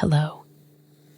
Hello,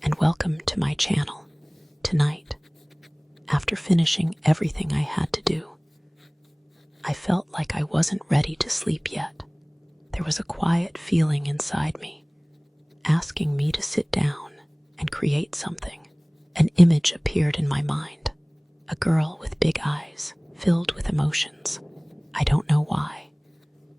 and welcome to my channel. Tonight, after finishing everything I had to do, I felt like I wasn't ready to sleep yet. There was a quiet feeling inside me, asking me to sit down and create something. An image appeared in my mind, a girl with big eyes, filled with emotions. I don't know why,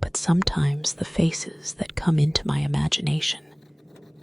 but sometimes the faces that come into my imagination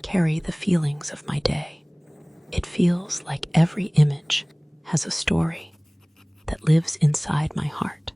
carry the feelings of my day. It feels like every image has a story that lives inside my heart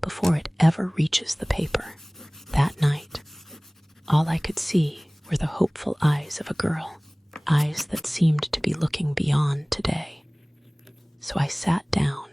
before it ever reaches the paper. That night, all I could see were the hopeful eyes of a girl, eyes that seemed to be looking beyond today. So I sat down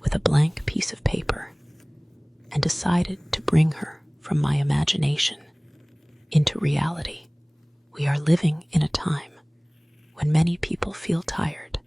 with a blank piece of paper and decided to bring her from my imagination into reality. We are living in a time when many people feel tired.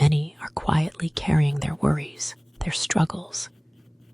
Many are quietly carrying their worries, their struggles,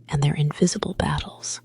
and their invisible battles.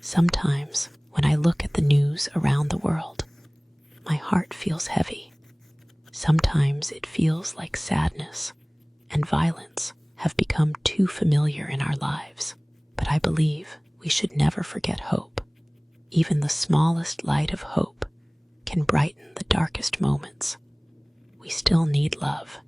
Sometimes, when I look at the news around the world, my heart feels heavy. Sometimes it feels like sadness and violence have become too familiar in our lives. But I believe we should never forget hope. Even the smallest light of hope can brighten the darkest moments. We still need love.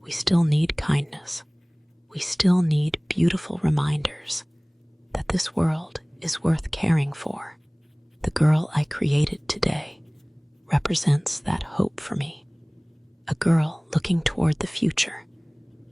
We still need kindness. We still need beautiful reminders that this world is worth caring for. The girl I created today represents that hope for me. A girl looking toward the future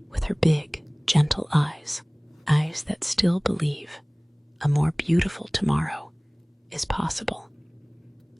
with her big, gentle eyes, eyes that still believe a more beautiful tomorrow is possible.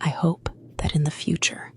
I hope that in the future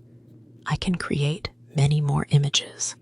I can create many more images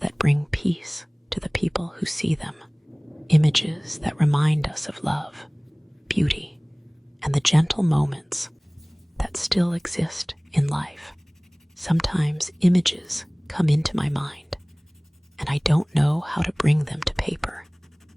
that bring peace to the people who see them, images that remind us of love, beauty, and the gentle moments that still exist in life. Sometimes images come into my mind, and I don't know how to bring them to paper,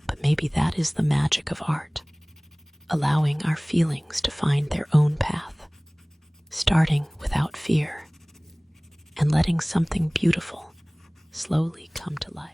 but maybe that is the magic of art, allowing our feelings to find their own path, starting without fear, and letting something beautiful slowly come to life.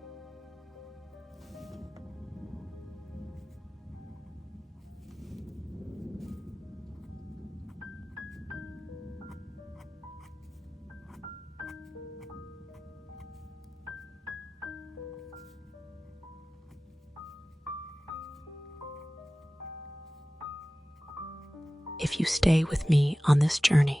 if you stay with me on this journey,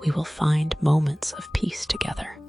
we will find moments of peace together.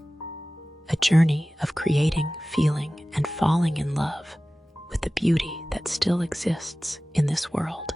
A journey of creating, feeling, and falling in love with the beauty that still exists in this world.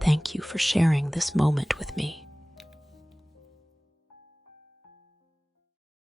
Thank you for sharing this moment with me.